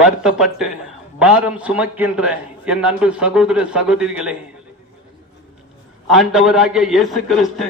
வருத்தப்பட்டு பாரம் சுமக்கின்ற என் அன்பு சகோதர சகோதரிகளே, ஆண்டவராகிய இயேசு கிறிஸ்து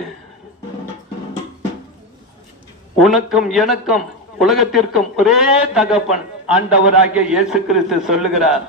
உனக்கும் எனக்கும் உலகத்திற்கும் ஒரே தகப்பன் ஆண்டவராகிய இயேசு கிறிஸ்து சொல்லுகிறார்,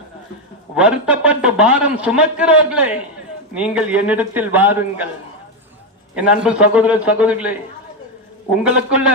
வருத்தப்பட்டு பாரம் சுமக்கிறவர்களே நீங்கள் என்னிடத்தில் வாருங்கள். என் அன்பு சகோதர சகோதரிகளே, உங்களுக்குள்ள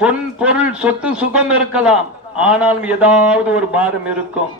பொன் பொருள் சொத்து சுகம் இருக்கலாம், ஆனாலும் ஏதாவது ஒரு பாரம் இருக்கும்.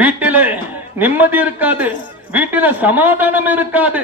வீட்டிலே நிம்மதி இருக்காது, வீட்டில சமாதானம் இருக்காது,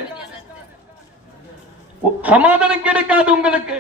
சமாதானம் கிடைக்காது. உங்களுக்கு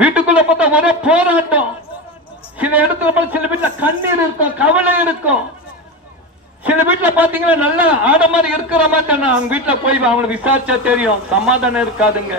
வீட்டுக்குள்ள பார்த்தா ஒரே போராட்டம். சில இடத்துல சில வீட்டுல கண்ணீர் இருக்கும், கவலை இருக்கும். சில வீட்டுல பாத்தீங்கன்னா நல்லா ஆட மாதிரி இருக்கிற மாதிரி அவங்க வீட்டுல போய் அவங்களை விசாரிச்சா தெரியும், சமாதானம் இருக்காதுங்க.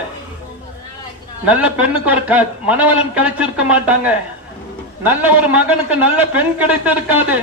நல்ல பெண்ணுக்கு ஒரு மனவளன் கிடைச்சிருக்க மாட்டாங்க, நல்ல ஒரு மகனுக்கு நல்ல பெண் கிடைத்திருக்காது.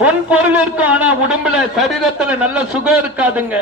பொன் பொருள் இருக்கும், ஆனா உடம்புல சரீரத்துல நல்ல சுகம் இருக்காதுங்க,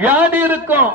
வியாதி இருக்கும்.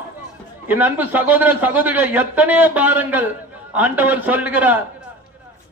என் அன்பு சகோதர சகோதரிகள், எத்தனையோ பாரங்கள். ஆண்டவர் சொல்லுகிறார்,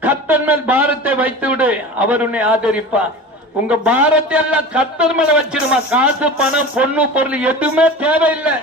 கர்த்தர் மேல் பாரத்தை வைத்து விடு, அவர் உன்னை ஆதரிப்பார். உங்க பாரத்தை எல்லாம் கர்த்தர் மேல வச்சிருமா. காசு பணம் பொண்ணு பொருள் எதுவுமே தேவையில்லை.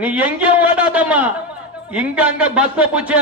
நீ எங்கேயும் ஓடாதம்மா, இங்க அங்க பஸ் பிடிச்சி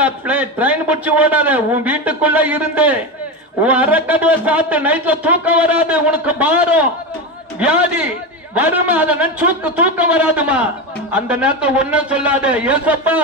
ட்ரெயின் பிடிச்சி ஓடாத. உன் வீட்டுக்குள்ள இருந்து உன் அரைக்கடுவை சாப்பிட்டு நைட்ல தூக்கம் வராது. உனக்கு பாரம் வியாதி வறுமை, அதை நினைச்சு தூக்கம் வராதுமா. அந்த நேரத்தை ஒண்ணு சொல்லாத, ஏசப்பா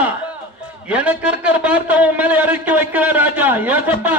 எனக்கு இருக்கிற பாரத்தை உன் மேல இறக்கி வைக்கிற ராஜா. ஏசப்பா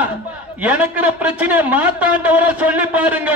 எனக்கு பிரச்சனையை மாத்தாண்டவரை சொல்லி பாருங்க,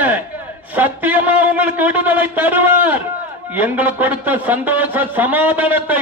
சத்தியமா உங்களுக்கு விடுதலை தருவார். எங்களுக்கு கொடுத்த சந்தோஷ சமாதானத்தை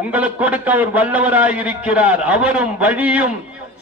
உங்களுக்கு கொடுக்க அவர் வல்லவராய் இருக்கிறார். அவரும் வழியும்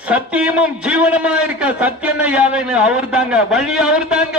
சத்தியமும் ஜீவனமா இருக்க. சத்தியம் யாருன்னு அவர் தாங்க, வழி அவர் தாங்க,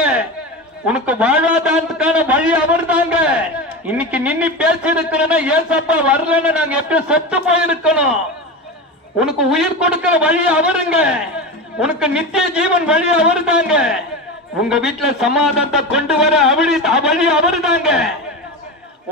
உனக்கு வாழ்வாதாரத்துக்கான வழி அவர் தாங்க. இன்னைக்கு நின்னு பேசி இருக்கிறேன்னா ஏசப்பா வரலன்னு நாங்க எப்படி செத்து போயிருக்கணும். உனக்கு உயிர் கொடுக்கிற வழி அவருங்க, உனக்கு நித்திய ஜீவன் வழி அவரு தாங்க. உங்க வீட்டுல சமாதானத்தை கொண்டு வர வழி அவரு தாங்க.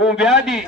உன் வியாதி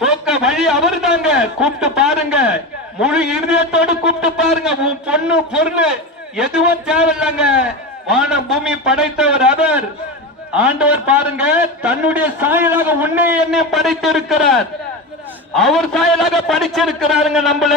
போக்க வழி அவரு தாங்க. கூப்பிட்டு பாருங்க, முழு இருதயத்தோடு கூப்பிட்டு பாருங்க. உன் பொண்ணு பொருள் எதுவும் தேவையில்லைங்க, வானம் பூமி படைத்தவர் அவர். ஆண்டவர் பாருங்க, தன்னுடைய சாயலாக உன்னை என்னை படைத்திருக்கிறார். அவர் சாயலாக படிச்சிருக்கிறாருங்க. நம்மள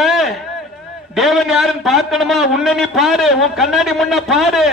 தேவன் யாருன்னு பார்க்கணுமா? உன்னை நீ பாரு, உன் கண்ணாடி முன்ன பாரு,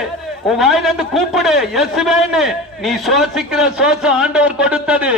உன் வாயிலிருந்து கூப்பிடு இயேசுவேன்னு. நீ சுவாசிக்கிற சுவாசம் ஆண்டவர் கொடுத்தது.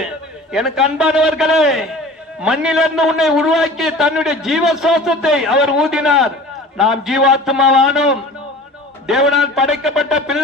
எனக்கு அன்பானவர்களே, மண்ணிலிருந்து உன்னை உருவாக்கி தன்னுடைய ஜீவ சுவாசத்தை அவர் ஊதினார். நாம் ஜீவாத்மாவானோம். தேவனால் படைக்கப்பட்ட பிள்ளை.